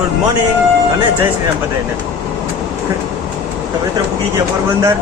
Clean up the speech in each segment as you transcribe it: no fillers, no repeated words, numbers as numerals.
Good morning અને જય શ્રી રામ બધાને. તો મિત્રો પૂગી ગયા પોરબંદર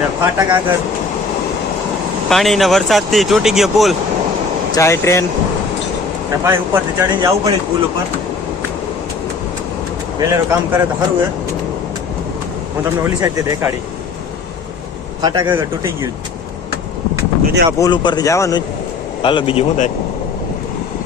ને ફાટક આગળ પાણીના વરસાદથી તૂટી ગયો પુલ. જાય ટ્રેન ને ભાઈ ઉપરથી ચડીને જવું પડે પુલ ઉપર. વેલેરો કામ કરે તો ખરું હે. હું તમને ઓલી સાઈડથી દેખાડી. ફાટક આગળ તૂટી ગયું તો આ પુલ ઉપરથી જવાનું જ. હાલો બીજું શું થાય.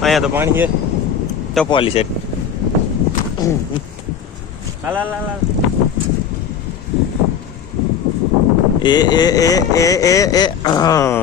અહીંયા તો પાણી છે ટપવાલી સાઈડ. હાલ હાલ હાલ હાલ. એ એ એ એ એ એ હા.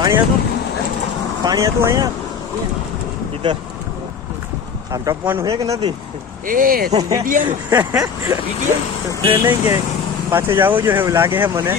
પાણી હતું અહીંયા ઇધર. આમ ટપવાનું છે કે નથી? નહીં કે પાછું જવું જોઈએ એવું લાગે છે મને.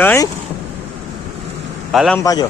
કઈ હાલામ પાજો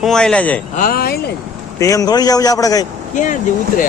હું આયલા જાય તે એમ થોડી જવું છે આપડે. કઈ ક્યાં ઉતરે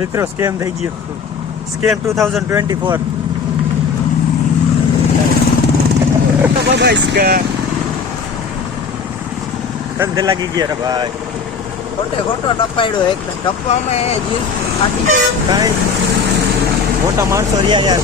મિત્રો સ્કેમ થઈ ગયું. સ્કેમ 2024. ધંધે લાગી ગયા રે ભાઈ. ખોટો ટપાડ્યો એક ટપવામાં જીન્સ ફાટી કઈ મોટા માણસો રહ્યા યાર.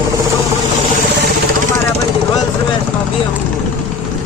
અમારા ભાઈ રોલ્સ રોયસમાં બે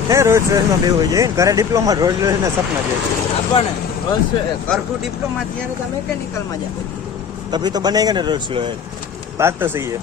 હે રોલ્સ રોયસમાં બે હોય છે. ઘરે ડિપ્લોમા રોલ્સ રોયસ ના સપના છે. આપણને રોલ્સ કરતું ડિપ્લોમા ત્યારે તો મેકેનિકલમાં જા તभी तो बनेगा ना रोल्स रॉयस. बात तो सही है.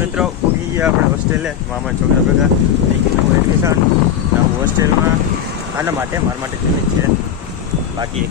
મિત્રો ઉગી ગયા આપણે હોસ્ટેલે મામા છોકરા ભેગા થઈ ગયું નવું એડમિશન. નવું હોસ્ટેલમાં આના માટે મારા માટે જૂની છે. બાકી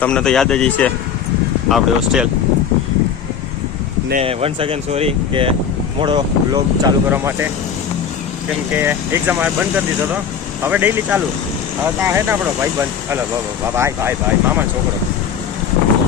તમને તો યાદ જ છે આપણે હોસ્ટેલ ને. વન્સ અગેન સોરી કે મોડો વ્લોગ ચાલુ કરવા માટે. કેમ કે એક્ઝામ બંધ કરી દીધો હતો. હવે ડેઈલી ચાલુ. હવે તો હે ને આપણો ભાઈ બંધ. હલો ભાઈ ભાઈ ભાઈ મામા છોકરો.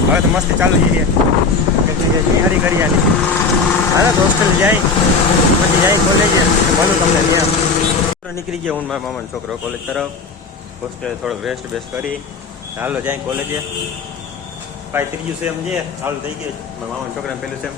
હવે તો મસ્તી ચાલુ જઈએ. તૈયારી કરી આની. હાલો તો હોસ્ટેલ જાય પછી જાય કોલેજે મળું તમને ત્યાં. નીકળી ગયા હું મારા મામાનો છોકરો કોલેજ તરફ. હોસ્ટેલ થોડો રેસ્ટ બેસ્ટ કરી હાલો જાય કોલેજે. ભાઈ ત્રીજું સેમ છે ચાલુ થઈ ગયું. મારા મામાના છોકરાને પહેલું સેમ.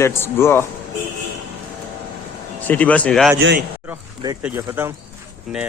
Let's go. સિટી બસની રાહ જોઈ. બ્રેક થઈ ગયો ખતમ ને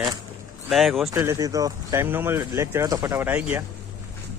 ડાયરેક્ટ હોસ્ટેલેથી તો ટાઈમ ન મળે. લેક્ચર હતો ફટાફટ આવી ગયા.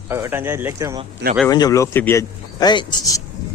હવે અટાણ જાય લેક્ચરમાં ના ભાઈ વંજો બ્લોકથી બેજ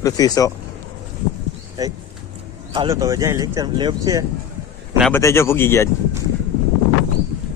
પૃથ્વી સો. હાલો તો હવે જાય લેક્ચર લેબ છે ને આ બધા જો ભૂગી ગયા જ.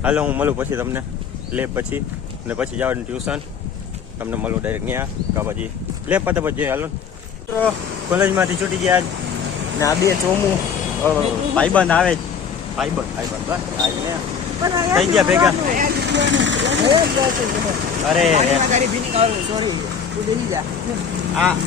હાલો હું મળું પછી તમને લેબ પછી ને પછી જવાનું ટ્યુશન. તમને મળું ડાયરેક્ટ ત્યાં કા પછી લેબ પતે પછી હાલો. કોલેજમાંથી છૂટી ગયા જ ને આ બે ચોમું ભાઈબંધ આવે જ. ભાઈબંધ બસ આવીને થઈ ગયા ભેગા. અરે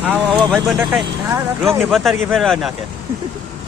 આવા ભાઈબંધ રખાય બ્લોગની પથારકી ફેરવા નાખે.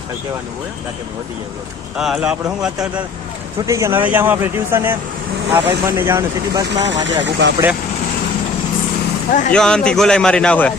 કહેવાનું હોય વધી જાય. હા હાલો આપણે શું વાત કરતા છૂટી ગયા. હવે જાઉં આપણે ટ્યુશને. આ ભાઈબંધને જવાનું સિટી બસમાં. વાંચે ભૂખા આપણે જો આમથી ગોલાઈ મારી ના હોય.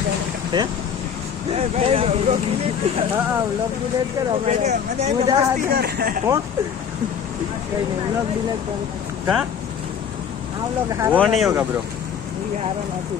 वो नहीं होगा ब्रो.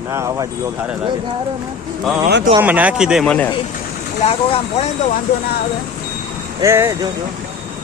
ના અવાજ યોગ હારે લાગે. હા તું આમાં નાખી દે મને. લાગો આમ પડે તો વાંધો ના આવે. એ જો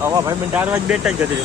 આવા ભાઈ બંધ 4 વાગે બેઠા જ જતી.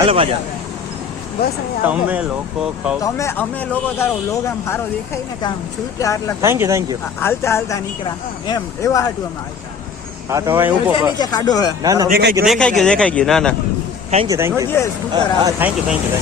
હાલો પાછા. બસ અમે લોકો તારો લોગ આમ સારો દેખાય ને કામ છૂટા એટલે થેન્ક યુ હાલતા નીકળ્યા એમ એવા હાટું અમે હાલતા. હા તો હવે ઉભો નીચે ખાડો હે. ના દેખાઈ ગયું. ના થેન્ક યુ હા thank you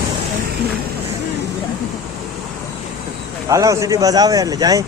hello city bus આવે એટલે જાય.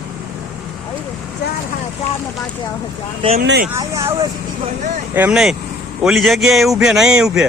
એમ નહીં ઓલી જગ્યાએ ઉભે ને અહીંયા ઉભે.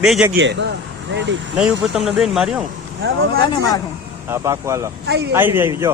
બે જગ્યાએ નહીં ઉપર તમને બેન મારી હું. હા પાકું હાલો. આવી જો.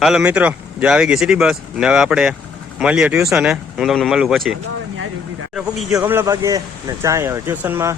હાલો મિત્રો જે આવી ગઈ સિટી બસ ને હવે આપણે મળીએ ટ્યુશન. હું તમને મળું પછી. પૂગી ગયો કમલાબાગે ને ચાય. હવે ટ્યુશનમાં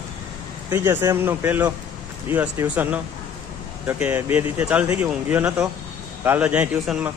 ત્રીજા સેમનો પહેલો દિવસ ટ્યુશનનો. જો કે 2 દિવસે ચાલુ થઈ ગયું. હું ગયો નહોતો. હાલો જાય ટ્યુશનમાં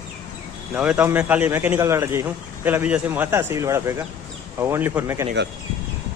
ને હવે તો અમે ખાલી મેકેનિકલ વાળા જઈ. હું પેલા બીજા સેમમાં હતા સિવિલ વાળા ભેગા. હવે ઓનલી ફોર મેકેનિકલ.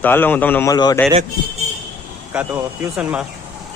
તો હાલો હું તમને મળું હવે ડાયરેક્ટ કાં તો ટ્યુશનમાં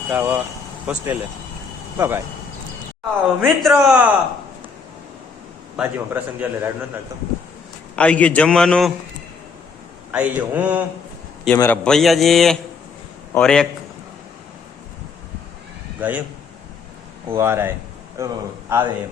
કાં હોસ્ટેલે. બાય. મિત્રો બાજુમાં પ્રસંગ છે એટલે રાડ નથી નાખતો. આવી ગયું જમવાનું. આવી ગયો હું, ये मेरा भैया जी और एक गायब वो आ रहा है. આવે એમ.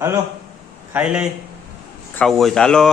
હાલો ખાઈ લઈ. ખાવું હોય તો હાલો.